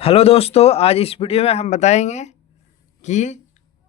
Hello दोस्तों, आज इस वीडियो में हम बताएंगे कि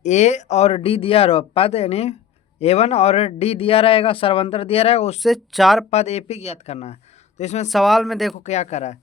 ए और डी दिया रहो पद यानी A1 और डी दिया रहेगा, सर्वंतर दिया रहेगा, उससे 4 पद AP ज्ञात करना है। तो इसमें सवाल में देखो क्या करा है।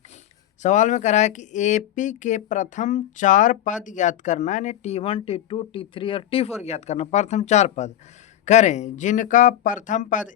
सवाल में करा है कि AP के प्रथम 4 पद ज्ञात करना है, यानी T1 T2 T3 और T4 ज्ञात करना। प्रथम 4 पद करें जिनका प्रथम पद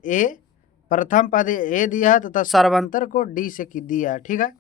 ए दिया है तथा सर्वंतर को डी से दिया है। ठीक है,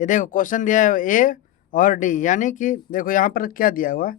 ये देखो क्वेश्चन दिया है ए और डी, यानी कि देखो यहाँ पर क्या दिया हुआ,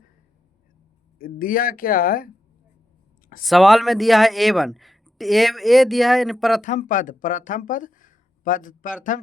दिया क्या है, सवाल में दिया है A1, ए दिया है यानी प्रथम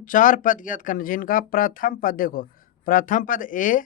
4 पद ज्ञात करने जिनका प्रथम पद, देखो प्रथम पद ए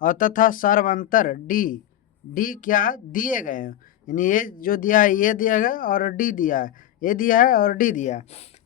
और तथा सर्वंतर डी, डी क्या दिए गए हैं, यानी ये जो दिया है ये दिया गया और डी दिया है, ये दिया है और डी दिया है।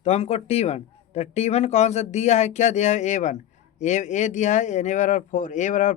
तो हमको T1, तो T1 कौन सा दिया है, क्या दिया है A1, ए दिया है यानी A बराबर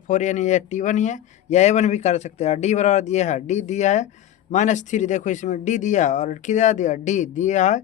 4 यानी ये T1 ही है, या A1 भी कर सकते हैं। डी बराबर दिया है, डी दिया है -3, देखो इसमें डी दिया और क्या दिया, डी दिया है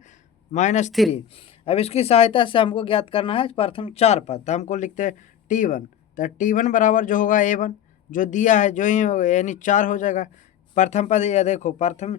-3। अब इसकी सहायता से हमको ज्ञात करना है प्रथम 4 पद, तो हमको लिखते हैं T1, तो T1 बराबर जो होगा A1 जो दिया है जो ही होगा, यानी 4 हो जाएगा। प्रथम पद ये देखो प्रथम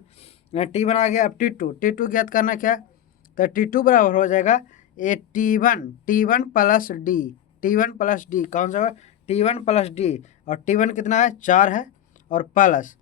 T1 आ गया। अब T2 ज्ञात करना क्या, तो T2 बराबर हो जाएगा T1 plus D, T1 plus D कौन सा होगा, T1 प्लस डी, और T1 कितना है 4 है, और प्लस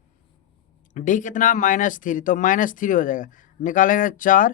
डी कितना -3, तो -3 हो जाएगा। निकालेंगे 4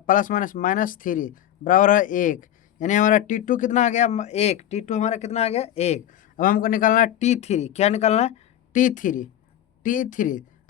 प्लस -3 बराबर है 1, यानी हमारा T2 कितना आ गया 1, T2 हमारा कितना आ गया 1। अब हमको निकालना है T3, क्या निकालना है T3,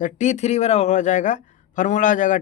तो T3 बराबर हो जाएगा, फार्मूला आ जाएगा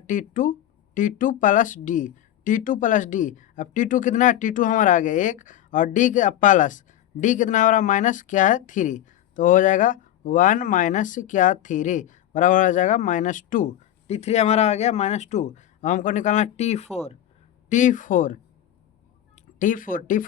T2 प्लस डी। अब T2 कितना है, T2 हमारा आ गया 1, और डी प्लस डी कितना हमारा माइनस क्या है 3, तो हो जाएगा 1 माइनस क्या 3 बराबर हो जाएगा -2। T3 हमारा आ गया -2। अब हमको निकालना T4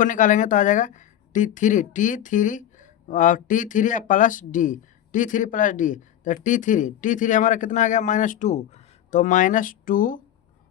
निकालेंगे तो आ जाएगा T3 प्लस डी, तो T3 हमारा कितना आ गया -2, तो -2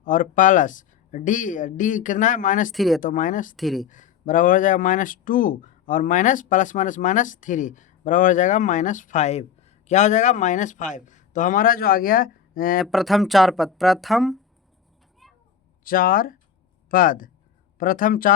और प्लस डी कितना है -3 है, तो -3 बराबर हो जाएगा -2 और माइनस प्लस माइनस -3 बराबर हो जाएगा -5। क्या हो जाएगा -5। तो हमारा जो आ गया प्रथम 4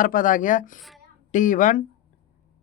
पद आ गया T1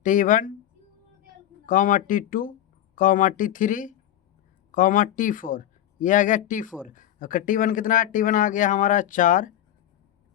T2 T3 T4, ये आ गया T4। T1 कितना है, T1 आ गया हमारा 4,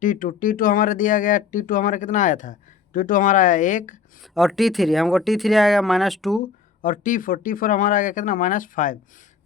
T2 हमारा दिया गया, T2 हमारा कितना आया था, T2 हमारा आया 1, और T3 हमको T3 आ गया -2, और T4 हमारा आ गया कितना -5।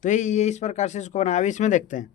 तो ये इस प्रकार से इसको बना। अभी इसमें देखते हैं,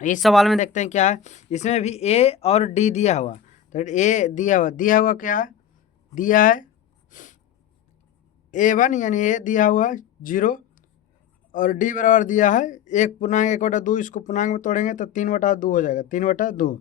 इस सवाल में देखते हैं क्या है। इसमें भी ए और डी दिया हुआ, तो ए दिया हुआ क्या है, दिया है A1 यानी ए दिया हुआ 0, और डी बराबर दिया है 1/1/2, इसको पूर्णांक में तोड़ेंगे तो 3/2 हो जाएगा, 3/2,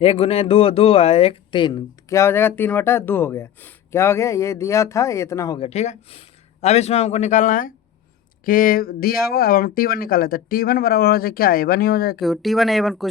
1 × 2 है 1 3, क्या हो जाएगा 3/2 हो गया। क्या हो गया, ये दिया था ये इतना हो गया। ठीक है, अब इसमें हमको निकालना है कि दिया हुआ, अब हम T1 निकाले तो T1 बराबर हो जाए क्या A1 ही हो जाए, क्योंकि T1 A1 को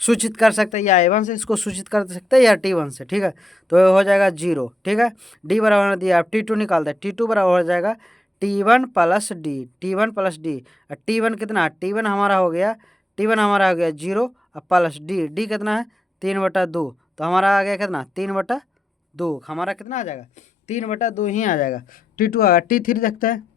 सूचित कर सकते हैं, या A1 से इसको सूचित कर सकते हैं या T1 से। ठीक है, तो हो जाएगा 0। ठीक है, डी बराबर दिया, अब T2 निकालते हैं, T2 बराबर हो जाएगा T1 प्लस डी, T1 कितना, T1 हमारा हो गया 0, और प्लस डी कितना है 3/2, तो हमारा आ गया कितना 3/2, हमारा कितना आ जाएगा 3/2 ही आ जाएगा। T2 आ गया। T3 देखते हैं,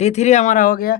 T3 हमारा हो गया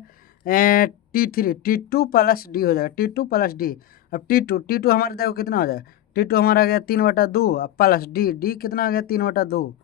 T2 प्लस डी हो जाएगा, T2 प्लस डी। अब T2 हमारा देखो कितना हो जाएगा, T2 हमारा आ गया 3/2, अब प्लस डी कितना आ गया 3/2,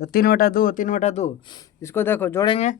तो 3/2 इसको देखो जोड़ेंगे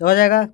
तो हो जाएगा,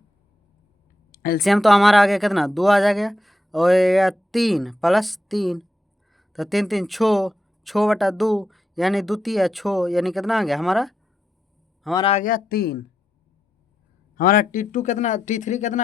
एलसीएम तो हमारा आ गया कितना 2 आ जाएगा, और 3 प्लस 3, तो 3 3 6/2, यानी द्वितीय 6, यानी कितना आ गया हमारा आ गया 3। हमारा T3 कितना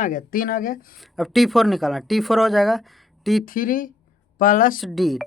आ गया 3 आ गया। अब T4 निकालना, T4 हो जाएगा T3 प्लस डी,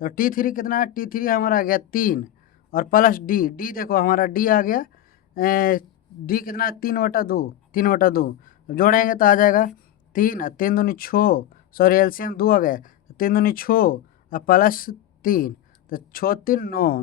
तो T3 कितना है, T3 हमारा आ गया 3, और प्लस डी देखो हमारा डी आ गया, डी कितना 3/2, जोड़ेंगे तो आ जाएगा 3 3 दूनी 6, सॉरी एलसीएम 2 आ गया, 3 दूनी 6 और प्लस 3, तो 6 3 9,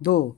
2।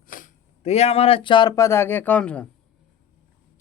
तो ये हमारा 4 पद आ गया कौन सा,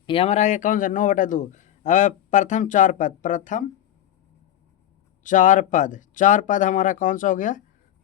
ये हमारा आ गया कौन सा 9/2। अब प्रथम 4 पद, प्रथम 4 पद, 4 पद हमारा कौन सा हो गया,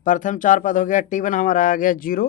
प्रथम 4 पद हो गया T1 हमारा आ गया 0,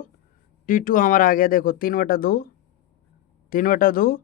T2 हमारा आ गया देखो 3/2, 3/2,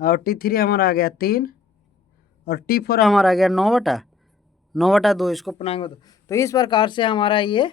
और T3 हमारा आ गया 3, और T4 हमारा आ गया 9/2। इसको पूर्णांक बताओ। तो इस प्रकार से हमारा ये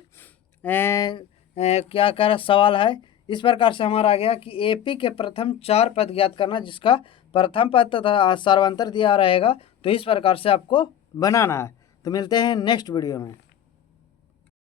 क्या कर सवाल है, इस प्रकार से हमारा आ गया कि एपी के प्रथम 4 पद ज्ञात करना जिसका प्रथम पद तथा सर्वांतर दिया रहेगा। तो इस प्रकार से आपको बनाना है। तो मिलते हैं नेक्स्ट वीडियो में।